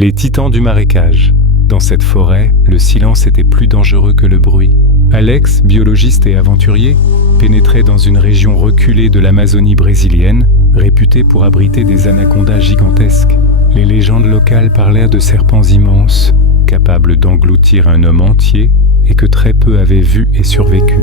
Les titans du marécage. Dans cette forêt, le silence était plus dangereux que le bruit. Alex, biologiste et aventurier, pénétrait dans une région reculée de l'Amazonie brésilienne, réputée pour abriter des anacondas gigantesques. Les légendes locales parlaient de serpents immenses, capables d'engloutir un homme entier et que très peu avaient vu et survécu.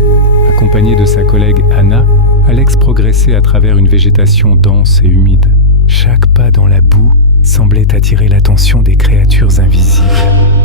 Accompagné de sa collègue Anna, Alex progressait à travers une végétation dense et humide. Chaque pas dans la boue semblait attirer l'attention des créatures invisibles.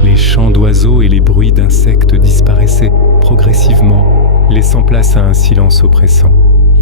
Les chants d'oiseaux et les bruits d'insectes disparaissaient progressivement, laissant place à un silence oppressant.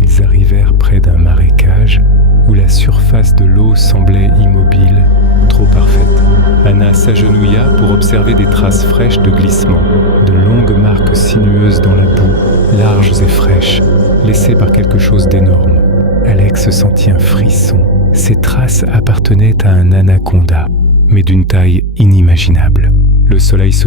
Ils arrivèrent près d'un marécage où la surface de l'eau semblait immobile, trop parfaite. Anna s'agenouilla pour observer des traces fraîches de glissement, de longues marques sinueuses dans la boue, larges et fraîches, laissées par quelque chose d'énorme. Alex sentit un frisson. Ces traces appartenaient à un anaconda, mais d'une taille inimaginable. Le soleil se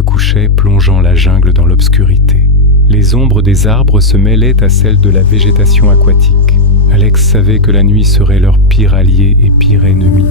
couchait, plongeant la jungle dans l'obscurité. Les ombres des arbres se mêlaient à celles de la végétation aquatique. Alex savait que la nuit serait leur pire allié et pire ennemi.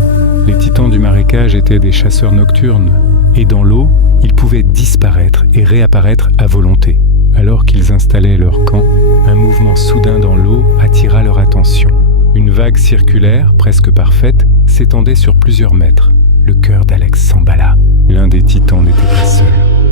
Les titans du marécage étaient des chasseurs nocturnes, et dans l'eau, ils pouvaient disparaître et réapparaître à volonté. Alors qu'ils installaient leur camp, un mouvement soudain dans l'eau attira leur attention. Une vague circulaire, presque parfaite, s'étendait sur plusieurs mètres. Le cœur d'Alex s'emballa. L'un des titans n'était pas seul.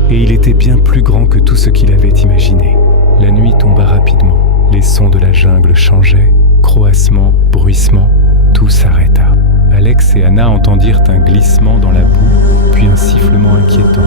Et il était bien plus grand que tout ce qu'il avait imaginé. La nuit tomba rapidement. Les sons de la jungle changeaient. Croassements, bruissements, tout s'arrêta. Alex et Anna entendirent un glissement dans la boue, puis un sifflement inquiétant.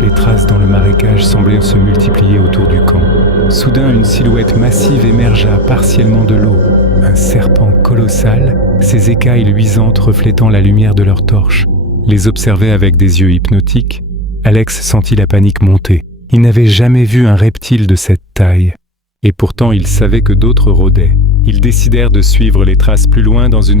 Les traces dans le marécage semblaient se multiplier autour du camp. Soudain, une silhouette massive émergea partiellement de l'eau. Un serpent colossal, ses écailles luisantes reflétant la lumière de leur torche, les observait avec des yeux hypnotiques. Alex sentit la panique monter. Il n'avait jamais vu un reptile de cette taille. Et pourtant, il savait que d'autres rôdaient. Ils décidèrent de suivre les traces plus loin dans une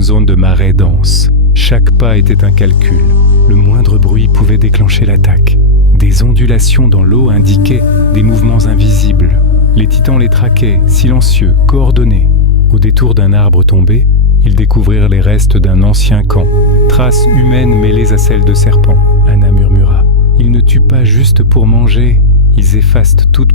zone de marais dense. Chaque pas était un calcul. Le moindre bruit pouvait déclencher l'attaque. Des ondulations dans l'eau indiquaient des mouvements invisibles. Les titans les traquaient, silencieux, coordonnés. Au détour d'un arbre tombé, ils découvrirent les restes d'un ancien camp. Traces humaines mêlées à celles de serpents. Anna murmura. Ils ne tuent pas juste pour manger, ils effacent toute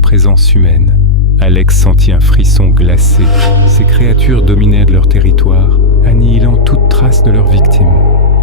présence humaine. Alex sentit un frisson glacé. Ces créatures dominaient leur territoire, annihilant toute trace de leurs victimes.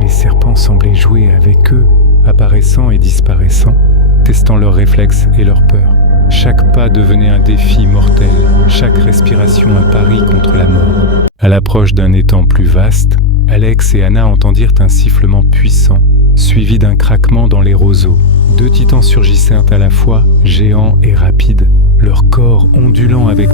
Les serpents semblaient jouer avec eux, apparaissant et disparaissant, testant leurs réflexes et leurs peurs. Chaque pas devenait un défi mortel, chaque respiration un pari contre la mort. À l'approche d'un étang plus vaste, Alex et Anna entendirent un sifflement puissant, suivi d'un craquement dans les roseaux. Deux titans surgissaient à la fois, géants et rapides, leur corps ondulant avec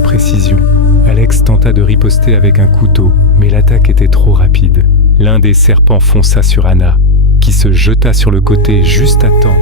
précision. Alex tenta de riposter avec un couteau, mais l'attaque était trop rapide. L'un des serpents fonça sur Anna, qui se jeta sur le côté juste à temps.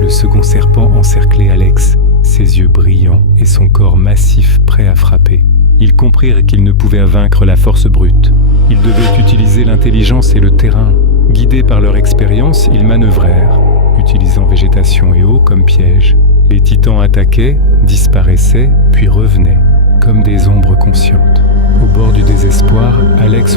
Le second serpent encerclait Alex, ses yeux brillants et son corps massif prêt à frapper. Ils comprirent qu'ils ne pouvaient vaincre la force brute. Ils devaient utiliser l'intelligence et le terrain. Guidés par leur expérience, ils manœuvrèrent, utilisant végétation et eau comme piège. Les titans attaquaient, disparaissaient, puis revenaient, comme des ombres conscientes. Au bord du désespoir, Alex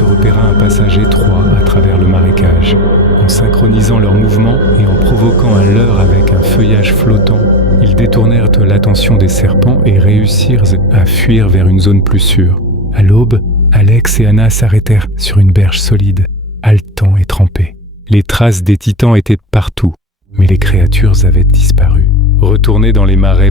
repéra un passage étroit à travers le marécage. En synchronisant leurs mouvements et en provoquant un leurre avec un feuillage flottant, ils détournèrent l'attention des serpents et réussirent à fuir vers une zone plus sûre. À l'aube, Alex et Anna s'arrêtèrent sur une berge solide, haletants et trempés. Les traces des titans étaient partout, mais les créatures avaient disparu, retournées dans les marais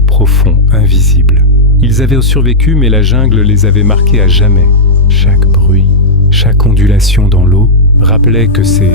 profonds, invisibles. Ils avaient survécu, mais la jungle les avait marqués à jamais. Chaque bruit, chaque ondulation dans l'eau rappelait que ces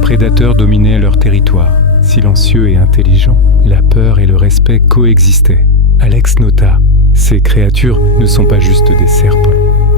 prédateurs dominaient leur territoire. Silencieux et intelligents, la peur et le respect coexistaient. Alex nota, ces créatures ne sont pas juste des serpents.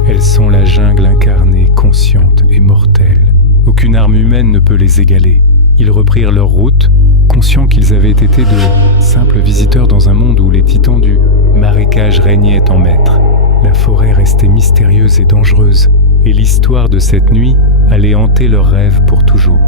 Elles sont la jungle incarnée, consciente et mortelle. Aucune arme humaine ne peut les égaler. Ils reprirent leur route, conscients qu'ils avaient été de simples visiteurs dans un monde où les titans du marécage régnaient en maître. La forêt restait mystérieuse et dangereuse, et l'histoire de cette nuit allait hanter leurs rêves pour toujours.